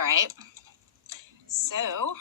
right. So,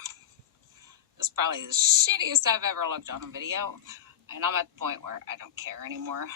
this is probably the shittiest I've ever looked on a video. And I'm at the point where I don't care anymore.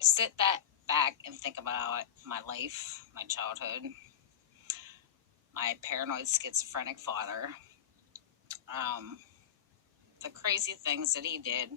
Sit that back and think about my life, my childhood, my paranoid schizophrenic father, the crazy things that he did,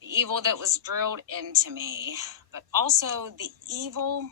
the evil that was drilled into me, but also the evil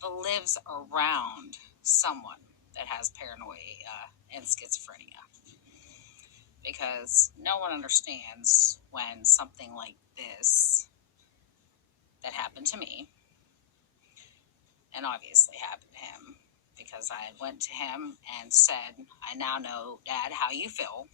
that lives around someone that has paranoia and schizophrenia. Because no one understands when something like this that happened to me, and obviously happened to him, because I went to him and said, I now know, Dad, how you feel,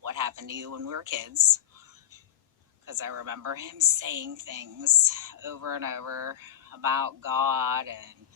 what happened to you when we were kids, because I remember him saying things over and over about God and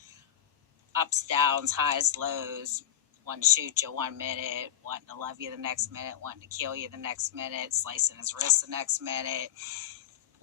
ups, downs, highs, lows, wanting to shoot you 1 minute, wanting to love you the next minute, wanting to kill you the next minute, slicing his wrist the next minute,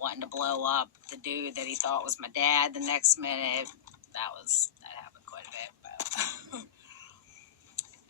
wanting to blow up the dude that he thought was my dad the next minute. That happened quite a bit. But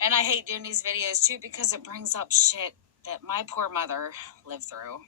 and I hate doing these videos too because it brings up shit that my poor mother lived through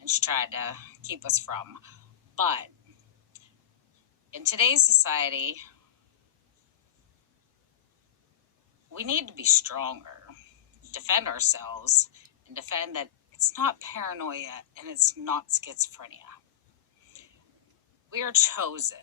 and she tried to keep us from. But in today's society, we need to be stronger, defend ourselves, and defend that it's not paranoia and it's not schizophrenia. We are chosen.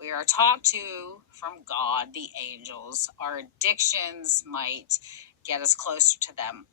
We are talked to from God, the angels. Our addictions might get us closer to them.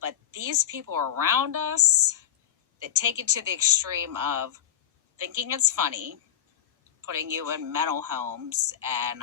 But these people around us that take it to the extreme of thinking it's funny, putting you in mental homes, and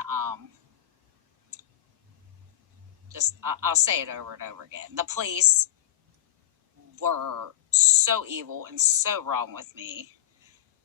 I'll say it over and over again. The police were so evil and so wrong with me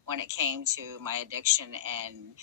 when it came to my addiction and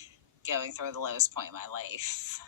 going through the lowest point in my life.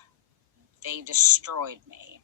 They destroyed me.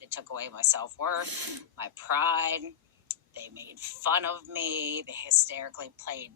They took away my self-worth, my pride. They made fun of me. They hysterically played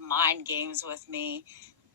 mind games with me.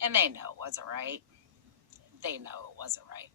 And they know it wasn't right. They know it wasn't right.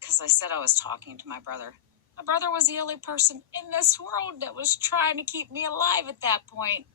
Because I said I was talking to my brother. My brother was the only person in this world that was trying to keep me alive at that point.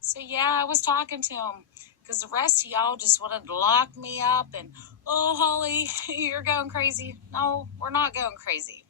So yeah, I was talking to him. Because the rest of y'all just wanted to lock me up and, oh, Holly, you're going crazy. No, we're not going crazy.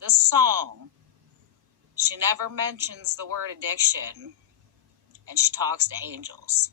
The song, she never mentions the word addiction, and she talks to angels.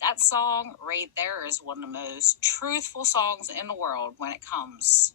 That song right there is one of the most truthful songs in the world when it comes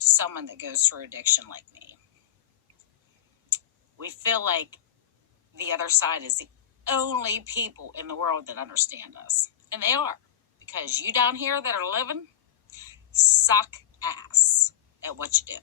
to someone that goes through addiction like me. We feel like the other side is the only people in the world that understand us. And they are. Because you down here that are living suck ass at what you do.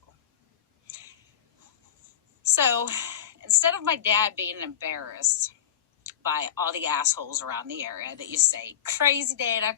So, instead of my dad being embarrassed by all the assholes around the area that you say, crazy Dana.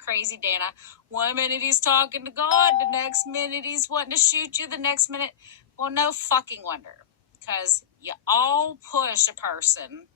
1 minute he's talking to God, the next minute he's wanting to shoot you, the next minute. Well, no fucking wonder. Because you all push a person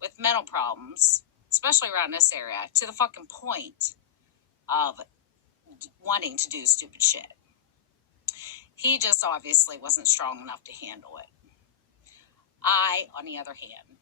with mental problems, especially around this area, to the fucking point of wanting to do stupid shit. He just obviously wasn't strong enough to handle it. I, on the other hand,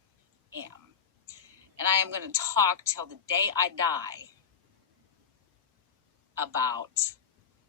am. And I am going to talk till the day I die about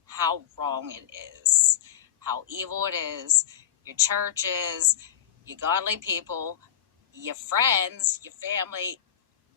how wrong it is, how evil it is, your churches, your godly people, your friends, your family,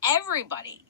everybody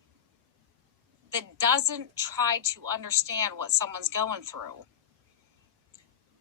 that doesn't try to understand what someone's going through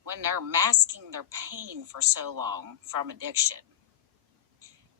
when they're masking their pain for so long from addiction.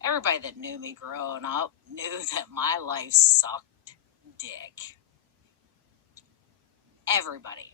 Everybody that knew me growing up knew that my life sucked dick. Everybody.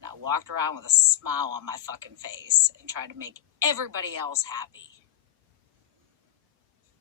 And I walked around with a smile on my fucking face and tried to make everybody else happy.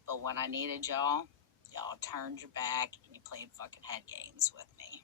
But when I needed y'all turned your back and you played fucking head games with me.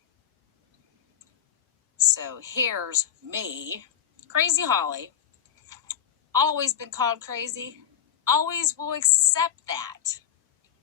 So here's me, Crazy Holly. Always been called crazy. Always will accept that.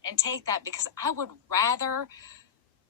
and take that, because I would rather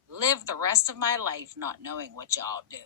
live the rest of my life not knowing what y'all do.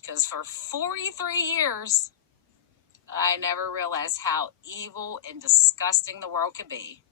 Because for 43 years, I never realized how evil and disgusting the world could be.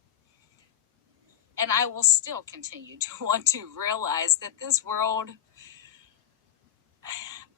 And I will still continue to want to realize that this world,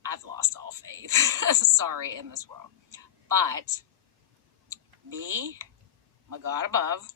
I've lost all faith. Sorry, in this world. But me, my God above,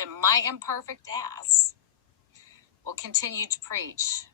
and my imperfect ass will continue to preach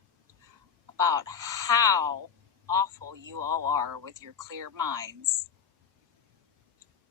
about how awful you all are with your clear minds,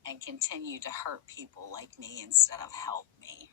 and continue to hurt people like me instead of help me.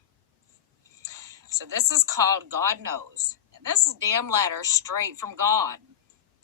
So this is called God Knows. And this is damn letter straight from God,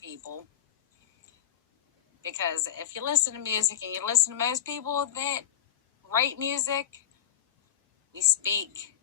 people. Because if you listen to music and you listen to most people that write music, we speak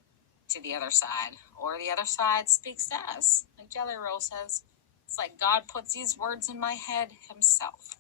to the other side, or the other side speaks to us. Like Jelly Roll says, it's like God puts these words in my head himself.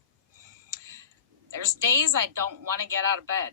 There's days I don't want to get out of bed.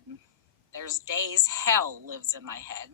There's days hell lives in my head.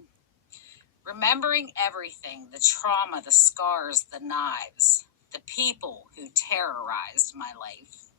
Remembering everything, the trauma, the scars, the knives, the people who terrorized my life.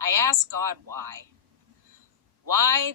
I ask God why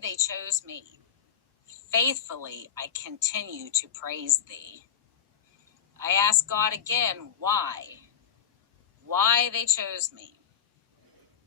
they chose me. Faithfully, I continue to praise thee. I ask God again, why they chose me.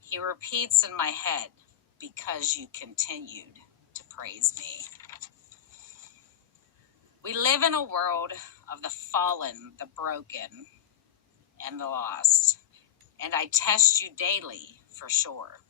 He repeats in my head, because you continued to praise me. We live in a world of the fallen, the broken, and the lost. And I test you daily, for sure.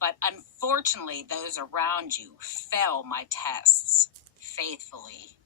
But unfortunately, those around you fail my tests faithfully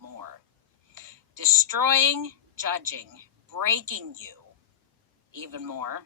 more. Destroying, judging, breaking you even more.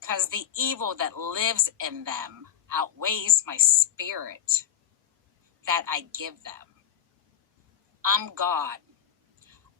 Because the evil that lives in them outweighs my spirit that I give them. I'm God.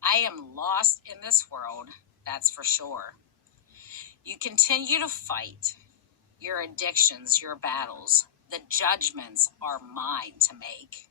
I am lost in this world, that's for sure. You continue to fight your addictions, your battles. The judgments are mine to make.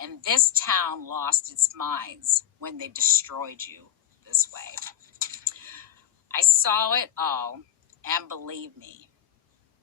And this town lost its minds when they destroyed you this way. I saw it all, and believe me,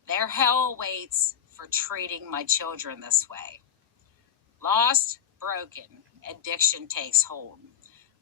their hell awaits for treating my children this way. Lost, broken, addiction takes hold.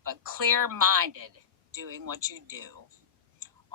But clear-minded, doing what you do,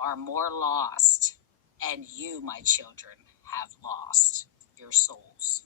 are more lost. And you, my children, have lost your souls.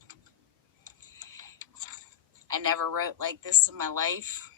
I never wrote like this in my life.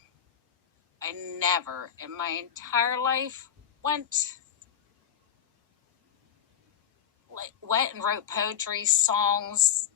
I never in my entire life went and wrote poetry, songs.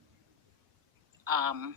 I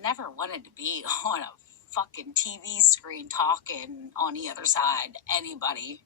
never wanted to be on a fucking TV screen talking on the other side, anybody.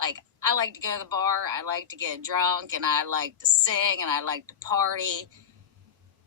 Like, I like to go to the bar, I like to get drunk, and I like to sing, and I like to party.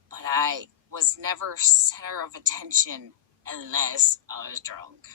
But I was never center of attention unless I was drunk.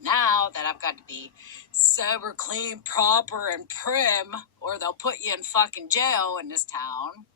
Now that I've got to be sober, clean, proper, and prim, or they'll put you in fucking jail in this town,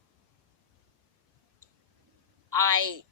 I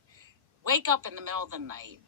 wake up in the middle of the night.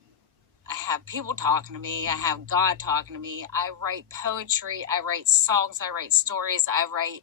I have people talking to me. I have God talking to me. I write poetry. I write songs. I write stories. I write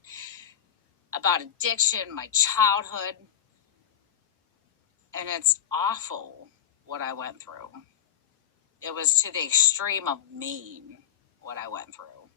about addiction, my childhood. And it's awful what I went through. It was to the extreme of mean what I went through.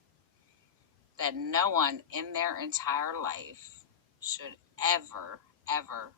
That no one in their entire life should ever, ever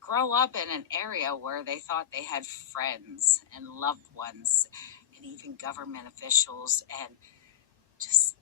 grow up in an area where they thought they had friends and loved ones and even government officials, and just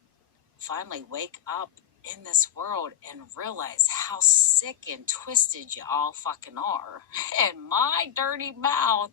finally wake up in this world and realize how sick and twisted you all fucking are. And my dirty mouth,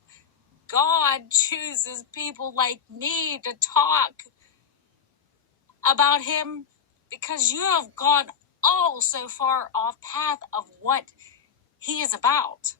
God chooses people like me to talk about him, because you have gone all so far off path of what he is about.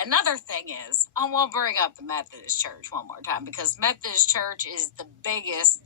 Another thing is, I want to bring up the Methodist Church one more time, because Methodist Church is the biggest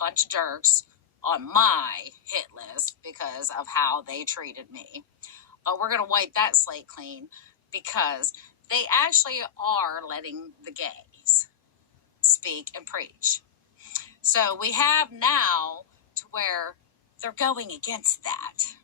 bunch of jerks on my hit list because of how they treated me. But we're going to wipe that slate clean because they actually are letting the gays speak and preach. So we have now to where they're going against that.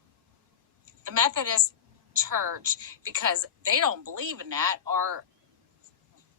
The Methodist Church, because they don't believe in that, are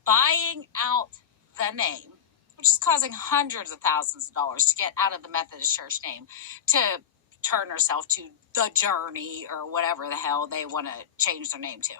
buying out the name, which is causing hundreds of thousands of dollars to get out of the Methodist Church name to turn herself to The Journey or whatever the hell they want to change their name to.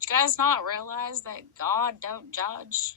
Did you guys not realize that God don't judge?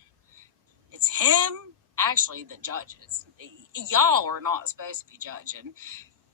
It's him actually that judges. Y'all are not supposed to be judging.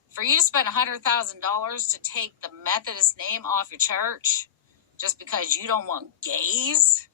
For you to spend $100,000 to take the Methodist name off your church just because you don't want gays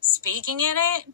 speaking in it,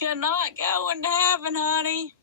you're not going to heaven, honey.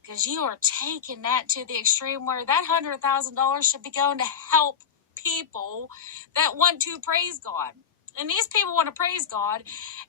Because you are taking that to the extreme where that $100,000 should be going to help people that want to praise God. And these people want to praise God,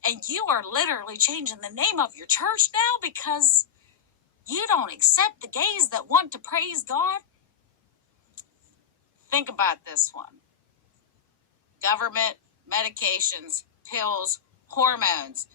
and you are literally changing the name of your church now because you don't accept the gays that want to praise God. Think about this one. Government, medications, pills, hormones,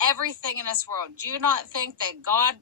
everything in this world. Do you not think that God,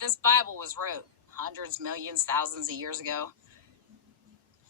this Bible was wrote hundreds, millions, thousands of years ago?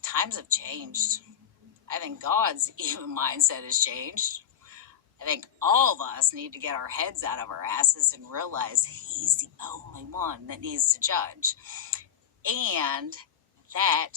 Times have changed. I think God's even mindset has changed. I think all of us need to get our heads out of our asses and realize he's the only one that needs to judge. And that,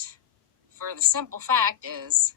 for the simple fact is,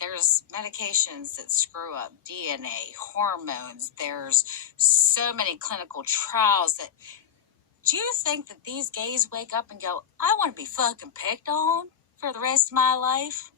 there's medications that screw up DNA, hormones. There's so many clinical trials that, do you think that these gays wake up and go, I want to be fucking picked on for the rest of my life?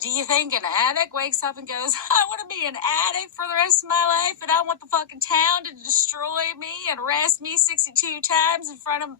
Do you think an addict wakes up and goes, I want to be an addict for the rest of my life and I want the fucking town to destroy me and arrest me 62 times in front of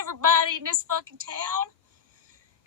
everybody in this fucking town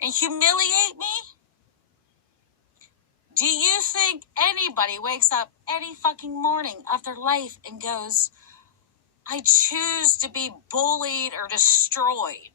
and humiliate me? Do you think anybody wakes up any fucking morning of their life and goes, I choose to be bullied or destroyed?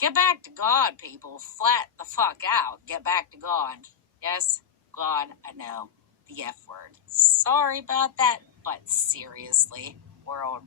Get back to God, people. Flat the fuck out. Get back to God. Yes, God, I know. The F word. Sorry about that, but seriously, world,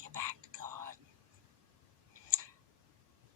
get back to God.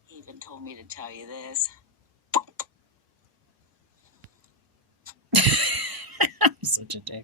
He even told me to tell you this. I'm such a dick.